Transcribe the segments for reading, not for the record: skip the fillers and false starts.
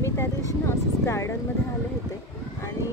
मी त्या दिवशी ना असंच गार्डनमध्ये आले होते आणि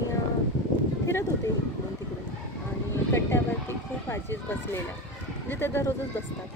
फिरत होते इकडून तिकडे आणि कट्ट्यावरती खूप आजी बसलेल्या, म्हणजे ते दररोजच बसतात,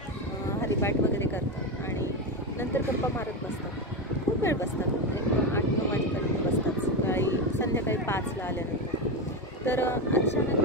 हरिपाठ वगैरे करतात आणि नंतर गप्पा मारत बसतात. खूप वेळ बसतात, 8-9 वाजेपर्यंत बसतात, संध्याकाळी 5ला आल्यानंतर. तर अचानक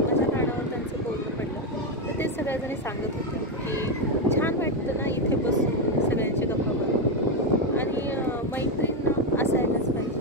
माझ्या कानावर त्यांचं बोलणं पडलं. तर ते सगळ्याजणी सांगत होते की छान वाटतं ना इथे बसून सगळ्यांची गप्पा मारून, आणि मैत्रीण असायलाच पाहिजे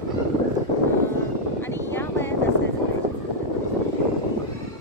आणि या वयात असायला पाहिजे.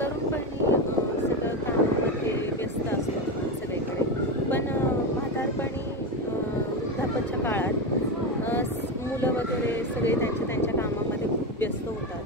तरुणपणी सगळं कामामध्ये व्यस्त असतं सगळीकडे, पण म्हातारपणी वृद्धापच्या काळात मुलं वगैरे सगळे त्यांच्या कामामध्ये खूप व्यस्त होतात.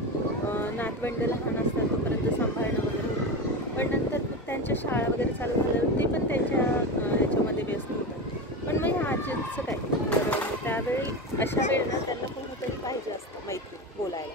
नातवंड लहान असतात तोपर्यंत सांभाळणं वगैरे होतं, पण नंतर त्यांच्या शाळा वगैरे चालू झाल्यावर ते पण त्यांच्या ह्याच्यामध्ये व्यस्त होतात. पण मग ह्या आजीचं काय, तर त्यावेळी अशा वेळेला त्यांना कोणीतरी पाहिजे असतं मैत्री बोलायला.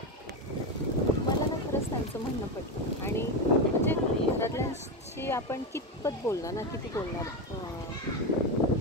मला ना खरंच त्यांचं म्हणणं पडतं. आणि म्हणजे घरातल्यांशी आपण कितपत बोलणार ना, किती बोलणार,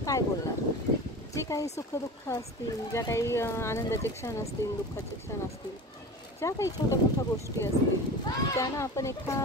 काय बोलणार. जे काही सुखदुःख असतील, ज्या काही आनंदाचे क्षण असतील, दुःखाचे क्षण असतील, ज्या काही छोट्या मोठ्या गोष्टी असतील, त्यांना आपण एका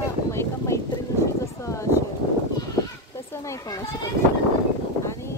मैत्रिणीशी जसं शेअर करतो तसं नाही कोणाशी करू शकतो. आणि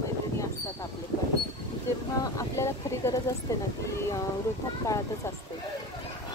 मैत्रिणी असतात आपल्याकडे, जेव्हा आपल्याला खरी गरज असते ना ती वृद्धापकाळातच असते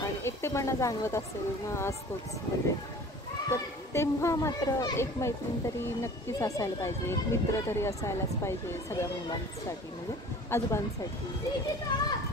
आणि एकटेपणा जाणवत असेल ना, असतोच म्हणजे, तर तेव्हा मात्र एक मैत्रीण तरी नक्कीच असायला पाहिजे, एक मित्र तरी असायलाच पाहिजे सगळ्या मुलांसाठी, म्हणजे आजोबांसाठी.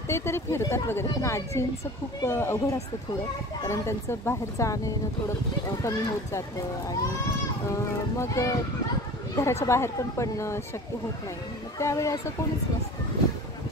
ते तरी फिरतात वगैरे, पण आजींचं खूप अवघड असतं थोडं, कारण त्यांचं बाहेर जाणं येणं थोडं कमी होत जातं आणि मग घराच्या बाहेर पण पडणं शक्य होत नाही. मग त्यावेळी असं कोणीच नसतं,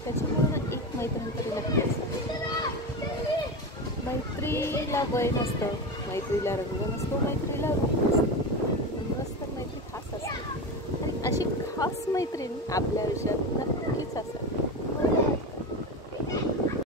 त्याच्यामुळे एक मैत्रीण तरी नक्की असावी. मैत्रीला वय नसतं, मैत्रीला रंग नसतो, मैत्रीला रूप नसतं, म्हणूनच तर मैत्री खास असते. आणि अशी खास मैत्रीण आपल्या आयुष्यात नक्कीच असावी.